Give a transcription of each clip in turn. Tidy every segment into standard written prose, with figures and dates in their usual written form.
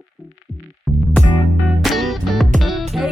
Hey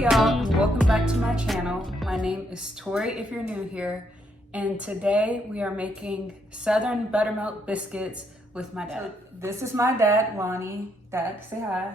y'all, and welcome back to my channel. My name is Tori if you're new here, and today we are making Southern Buttermilk Biscuits with my dad. So this is my dad, Lonnie. Dad, say hi.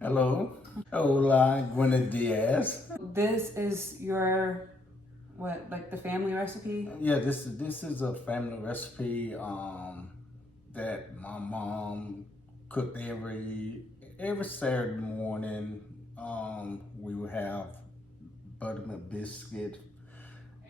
Hello. Hola, buenos dias. This is your, what, like the family recipe? Yeah, this is a family recipe that my mom cooked every Saturday morning. We would have buttermilk biscuit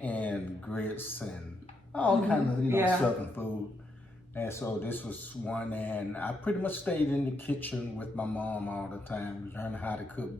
and grits and all kinds of Southern food. And so this was one, and I pretty much stayed in the kitchen with my mom all the time, learning how to cook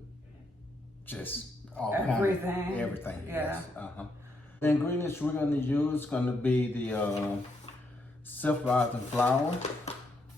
just Everything. Everything, yeah. yes. The ingredients we're going to use going to be the self-rising flour,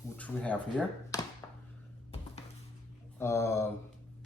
which we have here.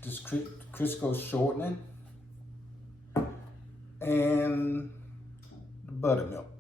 This Crisco shortening, and the buttermilk.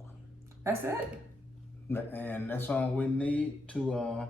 That's it? And that's all we need to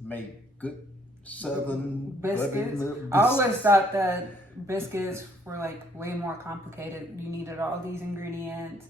make good Southern biscuits. Buttermilk biscuits. I always thought that biscuits were like way more complicated. You needed all these ingredients,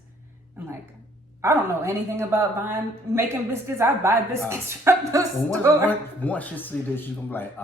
and like I don't know anything about making biscuits. I buy biscuits from the store. Once you see this, you're gonna be like,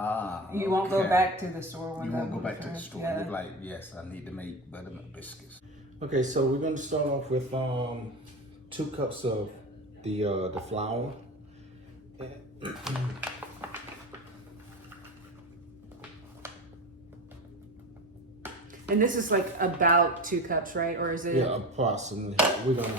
You won't go back to the store. You won't go back to the store. Yeah. You're like, yes, I need to make buttermilk biscuits. Okay, so we're gonna start off with 2 cups of the flour. And this is like about 2 cups, right? Or is it? Yeah, approximately. We're gonna,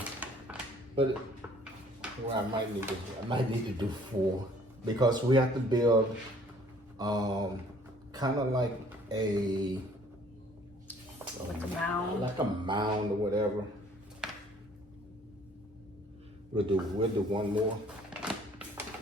but well, I might need to do 4 because we have to build kind of like a mound, like a mound or whatever. We'll do 1 more,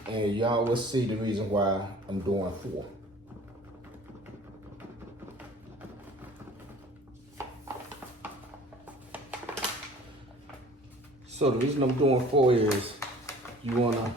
and y'all will see the reason why I'm doing 4. So the reason I'm doing 4 is you wanna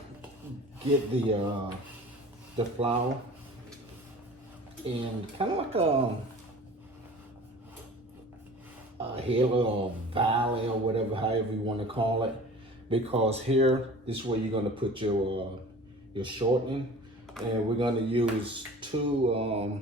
get the flour in kind of like a hill or valley or whatever, however you want to call it, because here this is where you're gonna put your shortening, and we're gonna use 2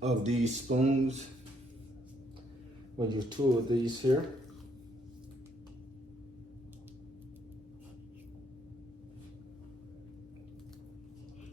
of these spoons. We'll use 2 of these here.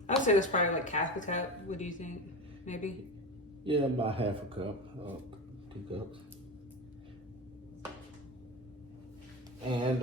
I would say that's probably like half a cup. What do you think? Maybe? Yeah, about half a cup, 2 cups. And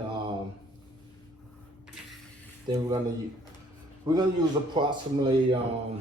then we're gonna use approximately a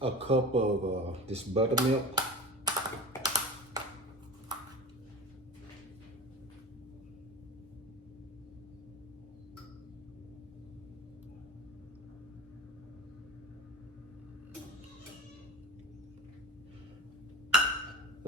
cup of this buttermilk.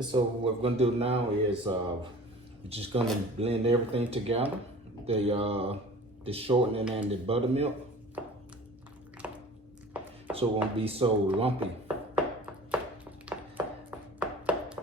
So what we're gonna do now is we're just gonna blend everything together, the shortening and the buttermilk, so it won't be so lumpy.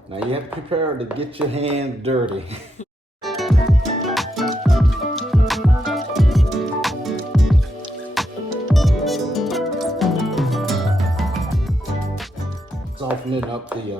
Now you have to prepare to get your hands dirty. Softening up the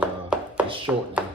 shortening.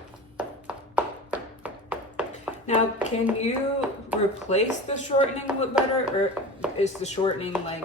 Now, can you replace the shortening with butter, or is the shortening like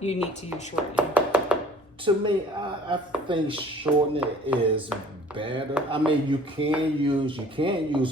you need to use shortening? To me, I think shortening is better. I mean, you can use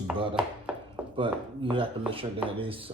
butter, but you have to make sure that it's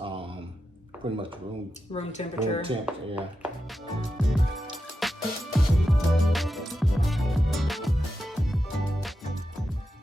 pretty much room temperature. Room temp, yeah.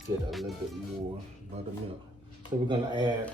Get a little bit more buttermilk. So we're gonna add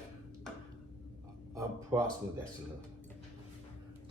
approximately, that's enough.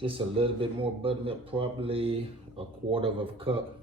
Just a little bit more buttermilk, probably 1/4 of a cup.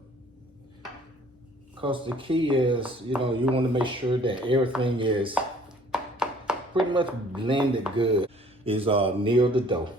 Because the key is, you want to make sure that everything is pretty much blended good. Is near the dough.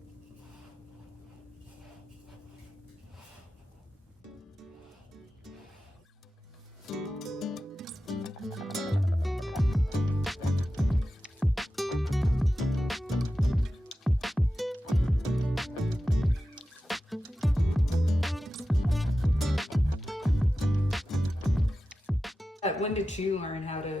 when did you learn how to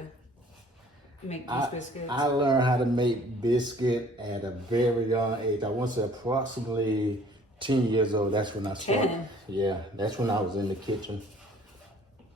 make these biscuits? I learned how to make biscuit at a very young age. I want to say approximately 10 years old. That's when I started. 10? Yeah, that's when I was in the kitchen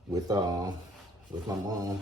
with my mom.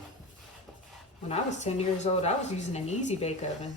When I was 10 years old, I was using an easy bake oven.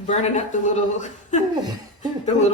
Burning up the little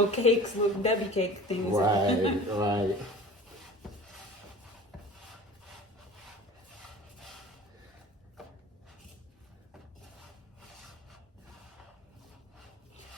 cakes, little Debbie cake things. Right, right.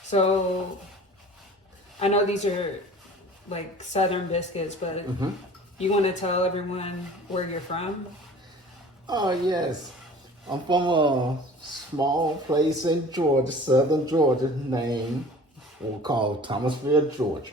So, I know these are like Southern biscuits, but you want to tell everyone where you're from? Oh, yes. I'm from a small place in Georgia, southern Georgia, named or called Thomasville, Georgia.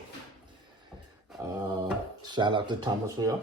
Shout out to Thomasville.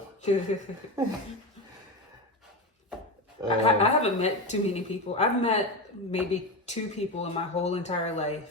I haven't met too many people. I've met maybe 2 people in my whole entire life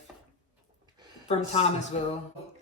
from Thomasville.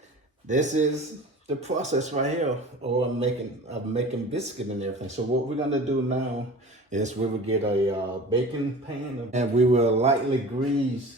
This is the process right here, or making biscuit and everything. So what we're gonna do now is we will get a baking pan and we will lightly grease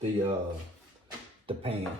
the pan.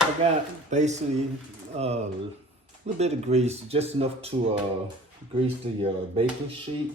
I got basically a little bit of grease, just enough to grease the baking sheet.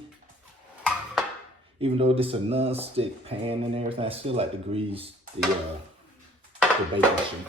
Even though this is a non-stick pan and everything, I still like to grease the baking sheet.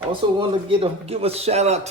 I also want to give a shout out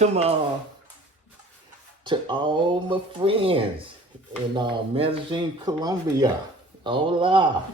to all my friends in Medellin, Colombia. Hola.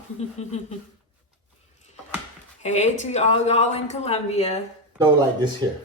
Hey to all y'all in Colombia. Go like this here.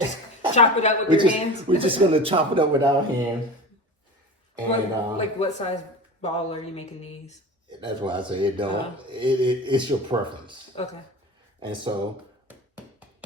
Just chop it up with your hands. We're just gonna chop it up with our hand. And what size ball are you making these? That's why I say it don't. It's your preference. Okay. And so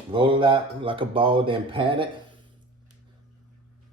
roll it out like a ball, then pat it.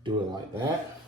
Do it like that.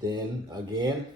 Then again,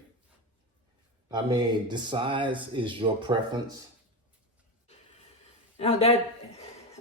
the size is your preference. Now Dad,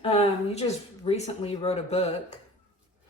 you just recently wrote a book.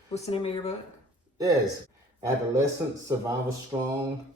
What's the name of your book? Yes, Adolescent Survivor Strong.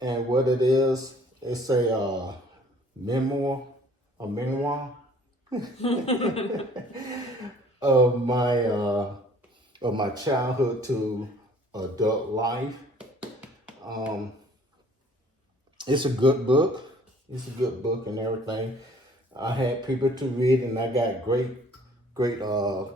And what it is, it's a memoir of my childhood to adult life. It's a good book. It's a good book and everything. I had people to read, and I got great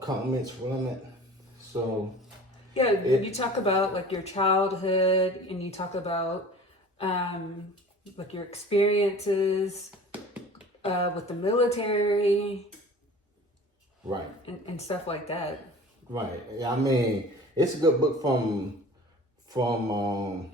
comments from it. So yeah, you talk about like your childhood, and you talk about like your experiences with the military, right, and stuff like that. Right. It's a good book from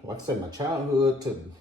like I said, my childhood to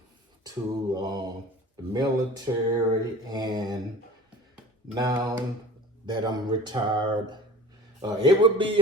the military, and now that I'm retired, it would be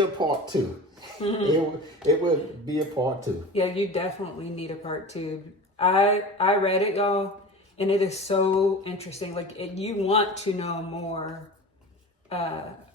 a part 2. It would be a part 2. Yeah, you definitely need a part 2. I read it, y'all, and it is so interesting. Like you want to know more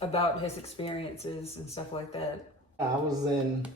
about his experiences and stuff like that. I was in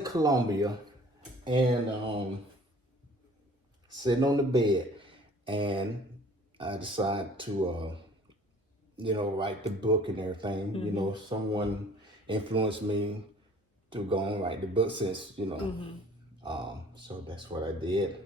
Colombia, and sitting on the bed, and I decided to write the book and everything. Mm-hmm. Someone influenced me to go and write the book since so that's what I did.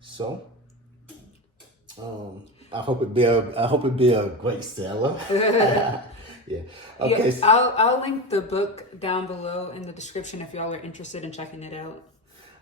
So I hope it be a great seller. Yeah. Okay. Yeah, I'll link the book down below in the description if y'all are interested in checking it out.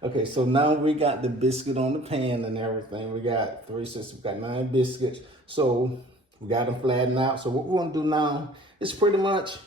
Okay, so now we got the biscuit on the pan and everything. We got 9 biscuits. So we got them flattened out. So what we're gonna do now is pretty much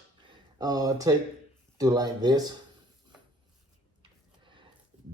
do like this.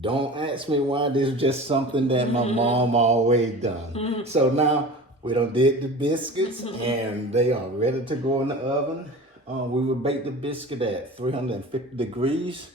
Don't ask me why. This is just something that my mom always done. So now we done did the biscuits and they are ready to go in the oven. We will bake the biscuit at 350 degrees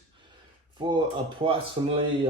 for approximately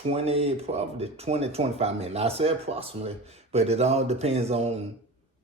probably 20, 25 minutes. I say approximately, but it all depends on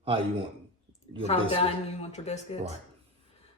how you want your How biscuits. done you want your biscuits? Right.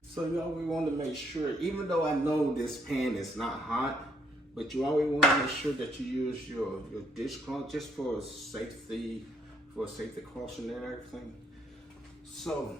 So you always want to make sure, even though I know this pan is not hot, but you always want to make sure that you use your dishcloth just for safety caution and everything. So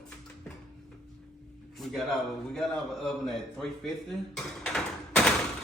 we got our oven at 350.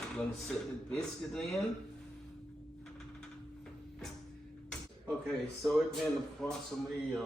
We're gonna set the biscuit in. Okay, so it's been approximately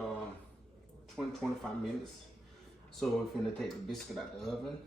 20-25 minutes. So we're gonna take the biscuit out the oven.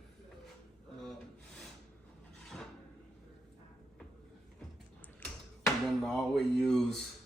Remember, I always use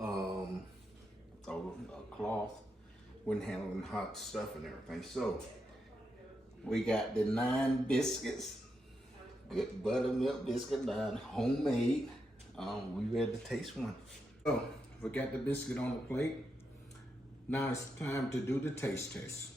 a cloth when handling hot stuff and everything. So we got the 9 biscuits, good buttermilk biscuit, 9 homemade. We ready to taste one. So we got the biscuit on the plate. Now it's time to do the taste test.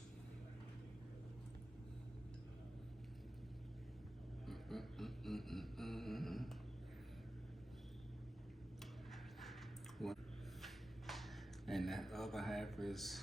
And that other half is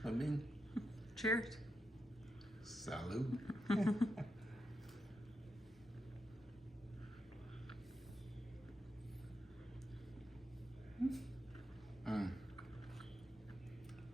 for me. Cheers. Salute.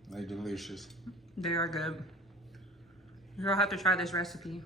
They're delicious. They are good. You'll have to try this recipe.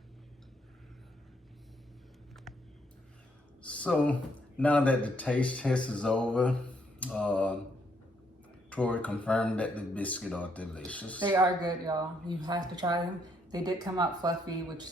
So now that the taste test is over, Tori confirmed that the biscuits are delicious. They are good, y'all. You have to try them. They did come out fluffy, which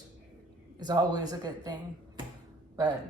is always a good thing. But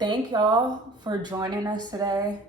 thank y'all for joining us today.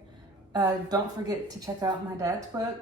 Don't forget to check out my dad's book,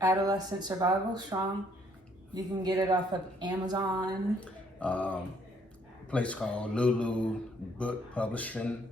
Adolescent Survival Strong. You can get it off of Amazon. A place called Lulu Book Publishing,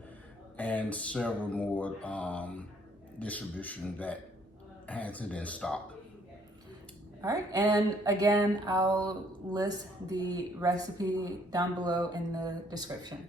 and several more distribution that has it in stock. All right, and again, I'll list the recipe down below in the description.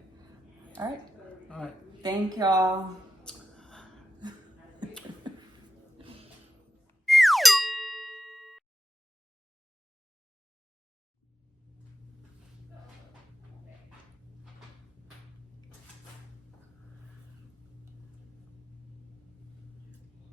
All right. All right. Thank y'all.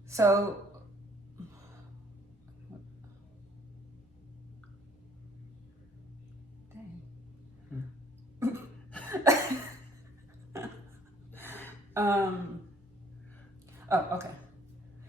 So, oh, okay.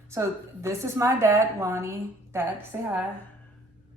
So this is my dad, Lonnie. Dad, say hi.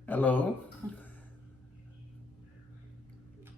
Hello.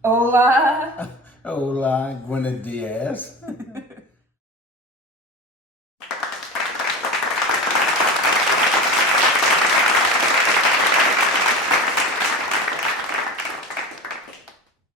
Hola. Hola, Buenos dias.